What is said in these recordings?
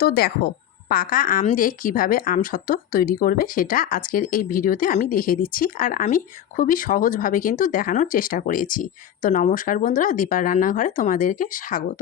তো দেখো পাকা আম দিয়ে কীভাবে আমসত্ত্ব তৈরি করবে সেটা আজকের এই ভিডিওতে আমি দেখিয়ে দিচ্ছি, আর আমি খুবই সহজভাবে কিন্তু দেখানোর চেষ্টা করেছি। তো নমস্কার বন্ধুরা, দীপার রান্নাঘরে তোমাদেরকে স্বাগত।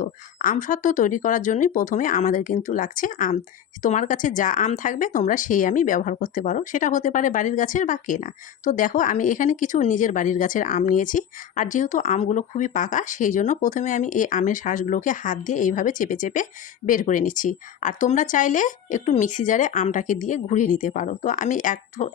আমসত্ত্ব তৈরি করার জন্যই প্রথমে আমাদের কিন্তু লাগছে আম। তোমার কাছে যা আম থাকবে তোমরা সেই আমই ব্যবহার করতে পারো, সেটা হতে পারে বাড়ির গাছের বা কেনা। তো দেখো আমি এখানে কিছু নিজের বাড়ির গাছের আম নিয়েছি, আর যেহেতু আমগুলো খুবই পাকা সেই জন্য প্রথমে আমি এই আমের শাঁসগুলোকে হাত দিয়ে এইভাবে চেপে চেপে বের করে নিচ্ছি। আর তোমরা চাইলে একটু মিক্সি জারে আমটাকে দিয়ে ঘুরিয়ে নিতে পারো। তো আমি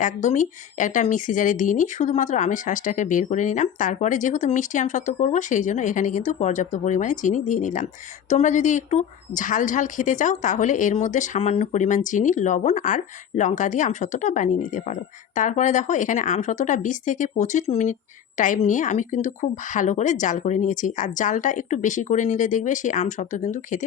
একদমই একটা মিক্সি জারে দিইনি, শুধুমাত্র আমের শাঁসটাকে বের করে নিলাম। তারপরে যেহেতু মিষ্টি আমসত্ত্ব করব সেই জন্য এখানে কিন্তু পর্যাপ্ত পরিমাণে চিনি দিয়ে নিলাম। তোমরা যদি একটু ঝাল ঝাল খেতে চাও তাহলে এর মধ্যে সামান্য পরিমাণ চিনি, লবণ আর লঙ্কা দিয়ে আমসত্ত্বটা বানিয়ে নিতে পারো। তারপরে দেখো এখানে আমসত্ত্বটা 20 থেকে 25 মিনিট টাইম নিয়ে আমি কিন্তু খুব ভালো করে জাল করে নিয়েছি। আর জালটা একটু বেশি করে নিলে দেখবে সেই আমসত্ত্ব কিন্তু খেতে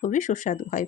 খুবই সুস্বাদু হয়।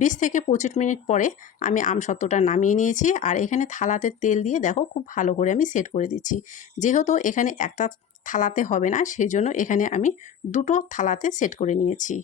20 থেকে 25 মিনিট পরে আমি আমসত্ত্বটা নামিয়ে নিয়েছি, আর এখানে থালাতে তেল দিয়ে দেখো খুব ভালো করে আমি সেট করে দিচ্ছি। যেহেতু এখানে একটা থালাতে হবে না সেই জন্য এখানে আমি দুটো থালাতে সেট করে নিয়েছি।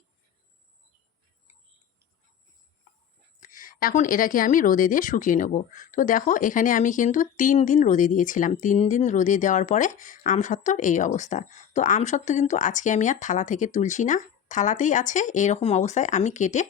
এখন এটাকে আমি রোদে দিয়ে শুকিয়ে নেব। তো দেখো এখানে আমি কিন্তু 3 দিন রোদে দিয়েছিলাম। 3 দিন রোদে দেওয়ার পরে আমসত্ত্বর এই অবস্থা। তো আমসত্ত্ব কিন্তু আজকে আমি আর থালা থেকে তুলছি না, থালাতেই আছে। এইরকম অবস্থায় আমি কেটে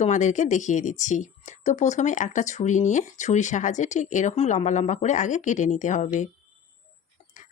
তোমাদেরকে দেখিয়ে দিচ্ছি। তো প্রথমে একটা ছুরি নিয়ে ছুরির সাহায্যে ঠিক এরকম লম্বা লম্বা করে আগে কেটে নিতে হবে।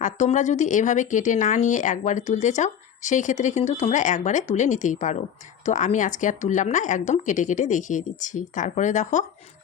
আর তোমরা যদি এভাবে কেটে না নিয়ে একবারে তুলতে চাও সেই ক্ষেত্রে কিন্তু তোমরা একবারে তুলে নিতেই পারো। তো আমি আজকে আর তুললাম না, একদম কেটে কেটে দেখিয়ে দিচ্ছি। তারপরে দেখো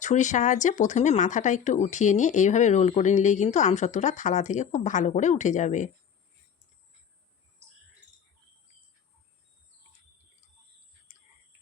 ছুরির সাহায্যে প্রথমে মাথাটা একটু উঠিয়ে নিয়ে এইভাবে রোল করে নিলেই কিন্তু আমসত্ত্বটা থালা থেকে খুব ভালো করে উঠে যাবে।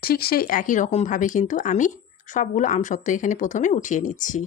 ঠিক সেই একই রকমভাবে কিন্তু আমি সবগুলো আমসত্ত্ব এখানে প্রথমে উঠিয়ে নিচ্ছি।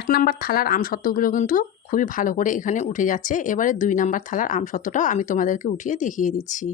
এক নাম্বার থালার আমসত্ত্বগুলো কিন্তু খুবই ভালো করে এখানে উঠে যাচ্ছে। এবারে 2 নাম্বার থালার আমসত্ত্বটাও আমি তোমাদেরকে উঠিয়ে দেখিয়ে দিচ্ছি।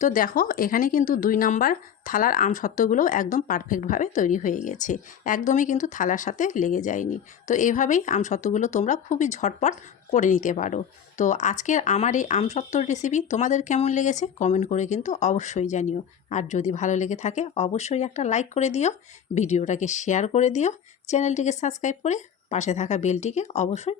তো দেখো এখানে কিন্তু 2 নাম্বার থালার আমসত্ত্বগুলো একদম পারফেক্টভাবে তৈরি হয়ে গেছে, একদমই কিন্তু থালার সাথে লেগে যায়নি। তো এভাবেই আমসত্ত্বগুলো তোমরা খুবই ঝটপট করে নিতে পারো। তো আজকের আমার এই আমসত্ত্বর রেসিপি তোমাদের কেমন লেগেছে কমেন্ট করে কিন্তু অবশ্যই জানিও। আর যদি ভালো লেগে থাকে অবশ্যই একটা লাইক করে দিও, ভিডিওটাকে শেয়ার করে দিও, চ্যানেলটিকে সাবস্ক্রাইব করে পাশে থাকা বেলটিকে অবশ্যই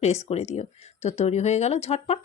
প্রেস করে দিও। তো তৈরি হয়ে গেল ঝটপট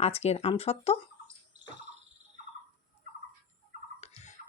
আজকের আমসত্ত্ব।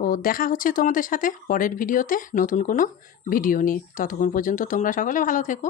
ও দেখা হচ্ছে তোমাদের সাথে পরের ভিডিওতে নতুন কোনো ভিডিও নিয়ে। ততক্ষণ পর্যন্ত তোমরা সকলে ভালো থেকো।